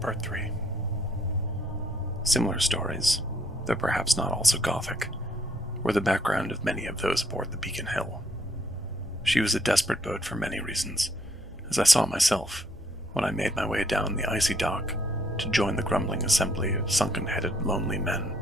Part 3. Similar stories, though perhaps not also gothic, were the background of many of those aboard the Beacon Hill. She was a desperate boat for many reasons, as I saw myself when I made my way down the icy dock to join the grumbling assembly of sunken-headed, lonely men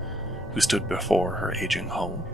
who stood before her aging hull,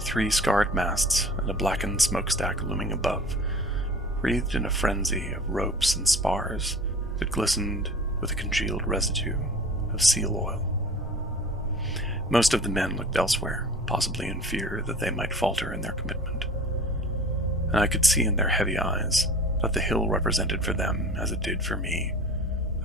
3 scarred masts and a blackened smokestack looming above, wreathed in a frenzy of ropes and spars that glistened with a congealed residue of seal oil. Most of the men looked elsewhere, possibly in fear that they might falter in their commitment, and I could see in their heavy eyes that the hill represented for them, as it did for me,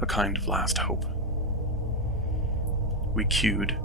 a kind of last hope. We queued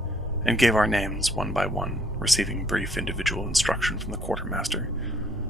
and gave our names one by one, receiving brief individual instruction from the quartermaster,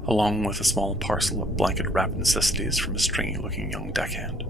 along with a small parcel of blanket-wrapped necessities from a stringy-looking young deckhand,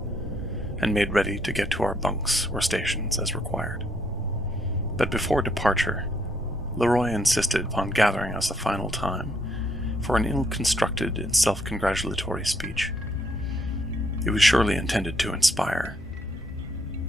and made ready to get to our bunks or stations as required. But before departure, Leroy insisted upon gathering us a final time for an ill-constructed and self-congratulatory speech. It was surely intended to inspire,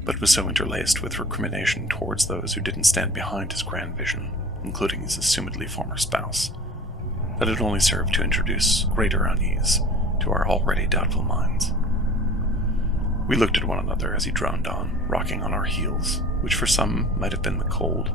but was so interlaced with recrimination towards those who didn't stand behind his grand vision, including his assumedly former spouse, that it only served to introduce greater unease to our already doubtful minds. We looked at one another as he droned on, rocking on our heels, which for some might have been the cold,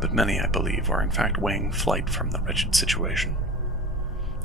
but many, I believe, are in fact weighing flight from the wretched situation.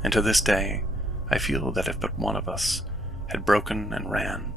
And to this day, I feel that if but one of us had broken and ran,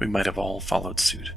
we might have all followed suit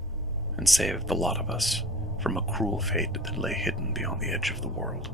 and saved the lot of us from a cruel fate that lay hidden beyond the edge of the world.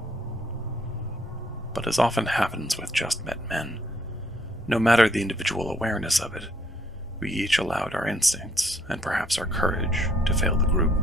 But as often happens with just-met men, no matter the individual awareness of it, we each allowed our instincts, and perhaps our courage, to fail the group,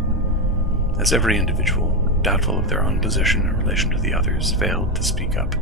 as every individual, doubtful of their own position in relation to the others, failed to speak up,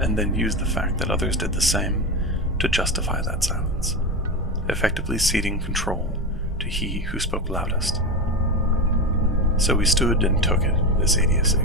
and then used the fact that others did the same to justify that silence, effectively ceding control to he who spoke loudest. So we stood and took it, this idiocy,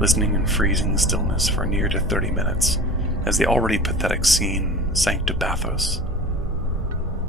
listening in freezing stillness for near to 30 minutes, as the already pathetic scene sank to bathos.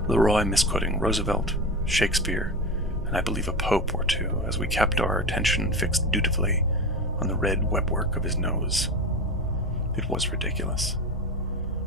Leroy misquoting Roosevelt, Shakespeare, and I believe a pope or two, as we kept our attention fixed dutifully on the red webwork of his nose. It was ridiculous.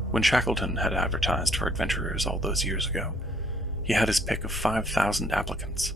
When Shackleton had advertised for adventurers all those years ago, he had his pick of 5,000 applicants,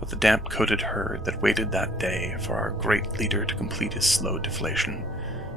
but the damp-coated herd that waited that day for our great leader to complete his slow deflation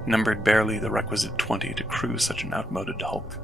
numbered barely the requisite 20 to crew such an outmoded hulk,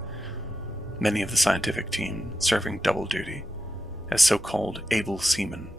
many of the scientific team serving double duty as so-called able seamen.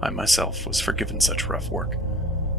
I myself was forgiven such rough work,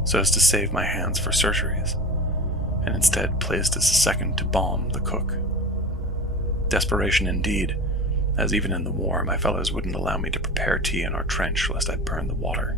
so as to save my hands for surgeries, and instead placed as a second to bomb the cook. Desperation indeed, as even in the war my fellows wouldn't allow me to prepare tea in our trench lest I burn the water.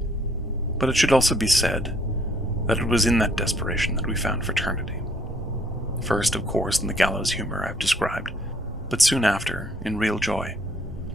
But it should also be said that it was in that desperation that we found fraternity. First, of course, in the gallows humor I've described, but soon after, in real joy,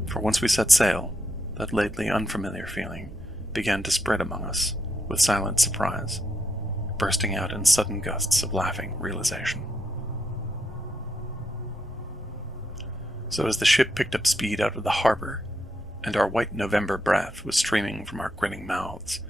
for once we set sail, that lately unfamiliar feeling began to spread among us with silent surprise, bursting out in sudden gusts of laughing realization. So as the ship picked up speed out of the harbor, and our white November breath was streaming from our grinning mouths,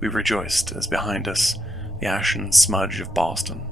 we rejoiced as behind us the ashen smudge of Boston,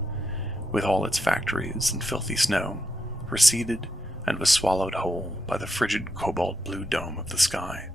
with all its factories and filthy snow, receded and was swallowed whole by the frigid cobalt-blue dome of the sky.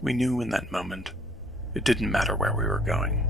We knew in that moment it didn't matter where we were going.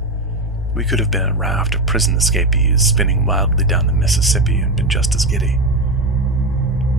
We could have been a raft of prison escapees spinning wildly down the Mississippi and been just as giddy.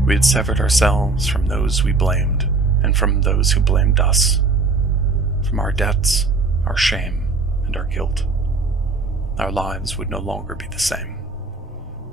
We had severed ourselves from those we blamed, and from those who blamed us, from our debts, our shame, and our guilt. Our lives would no longer be the same,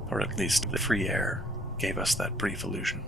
or at least the free air gave us that brief illusion.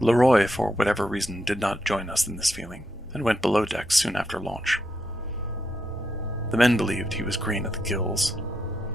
Leroy, for whatever reason, did not join us in this feeling, and went below deck soon after launch. The men believed he was green at the gills,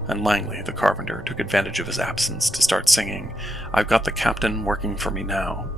and Langley, the carpenter, took advantage of his absence to start singing "I've Got the Captain Working for Me Now,"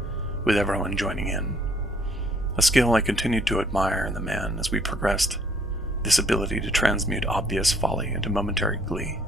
with everyone joining in, a skill I continued to admire in the man as we progressed, this ability to transmute obvious folly into momentary glee.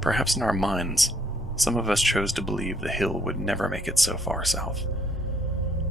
Perhaps in our minds, some of us chose to believe the hill would never make it so far south,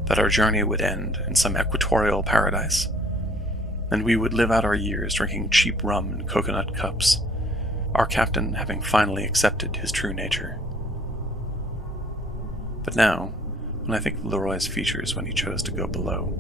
that our journey would end in some equatorial paradise, and we would live out our years drinking cheap rum in coconut cups, our captain having finally accepted his true nature. But now, when I think of Leroy's features when he chose to go below,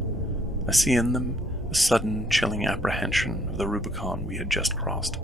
I see in them a sudden, chilling apprehension of the Rubicon we had just crossed.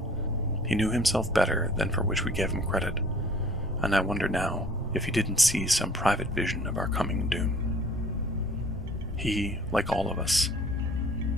He knew himself better than for which we gave him credit, and I wonder now if he didn't see some private vision of our coming doom. He, like all of us,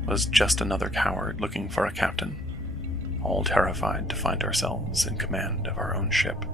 was just another coward looking for a captain, all terrified to find ourselves in command of our own ship.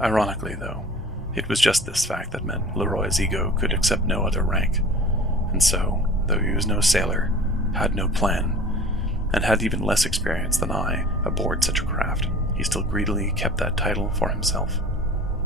Ironically, though, it was just this fact that meant Leroy's ego could accept no other rank, and so, though he was no sailor, had no plan, and had even less experience than I aboard such a craft, he still greedily kept that title for himself.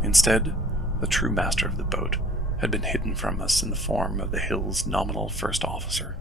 Instead, the true master of the boat had been hidden from us in the form of the Hill's nominal first officer,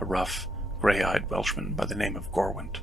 a rough, grey-eyed Welshman by the name of Gorwent,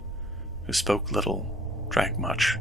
who spoke little, drank much,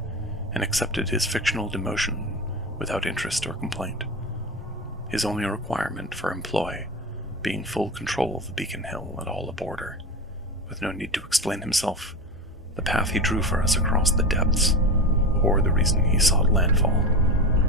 and accepted his fictional demotion without interest or complaint, his only requirement for employ being full control of the Beacon Hill and all aboard her, with no need to explain himself, the path he drew for us across the depths, or the reason he sought landfall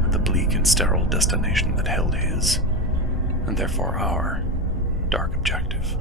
at the bleak and sterile destination that held his, and therefore our, dark objective.